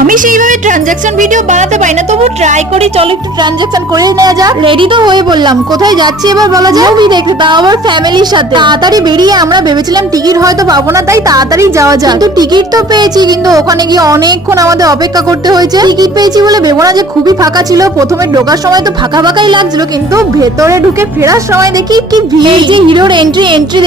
আমি সেইভাবে transaction video বানাতে পারি না, তবু ট্রাই করি। চলো একটু ট্রানজাকশন করে নেওয়া যাক। রেডি তো হয়ে বললাম, কোথায় যাচ্ছি এবার বলা যায়? মুভি দেখতে, তাও আবার ফ্যামিলির সাথে। তাড়াতাড়ি বেরিয়ে আমরা ভেবেছিলাম টিকিট হয়তো পাবো না, তাই তাড়াতাড়ি যাওয়া যায়। কিন্তু টিকিট তো পেয়েছি, কিন্তু ওখানে গিয়ে অনেকক্ষণ আমাদের অপেক্ষা করতে হয়েছে। টিকিট পেয়েছি বলে ভেবো না যে খুবই ফাঁকা ছিল। প্রথমে ঢোকার সময় তো ফাঁকা ফাঁকাই লাগছিল, কিন্তু ভেতরে ঢুকে ফেরার সময় দেখি কি ভিড়। এই যে হিরোর এন্ট্রি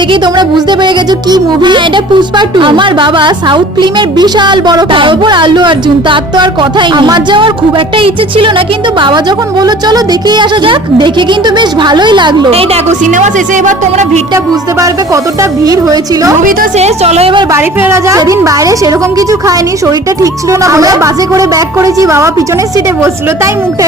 দেখে তোমরা বুঝতে পেরে গেছো কি মুভি। এটা পুষ্পা 2। আমার বাবা সাউথ ফিল্মের বিশাল বড়, তার উপর আল্লু অর্জুন, তার তো আর কথাই নেই। আমার যাওয়ার খুব একটা ইচ্ছে ছিল না, কিন্তু বাবা যখন বললো চলো দেখেই আসা যাক, দেখে কিন্তু বেশ ভালোই লাগলো। এই দেখো সিনেমা শেষে এবার তোমরা ভিড়টা বুঝতে পারবে কতটা ভিড় হয়েছিল। মুভি তো শেষ, চলো এবার বাড়ি ফেরা যাক। সেদিন বাইরে সেরকম কিছু খাইনি, শরীরটা ঠিক ছিল না। আমরা বাসে করে ব্যাক করেছি, বাবা পিছনের সিটে বসছিল, তাই মুখটা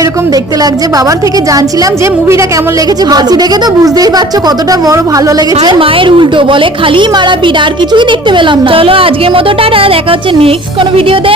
এরকম দেখতে লাগছে। বাবার থেকে জানছিলাম যে মুভিটা কেমন লেগেছে। হাসি দেখে তো বুঝতেই পারছো কতটা বড় ভালো লেগেছে। মায়ের উল্টো বলে খালি মারাপিট, আর কিছুই দেখতে পেলাম না। চলো আজকের মতো টাটা, দেখা হচ্ছে নেক্সট কোন ভিডিওতে।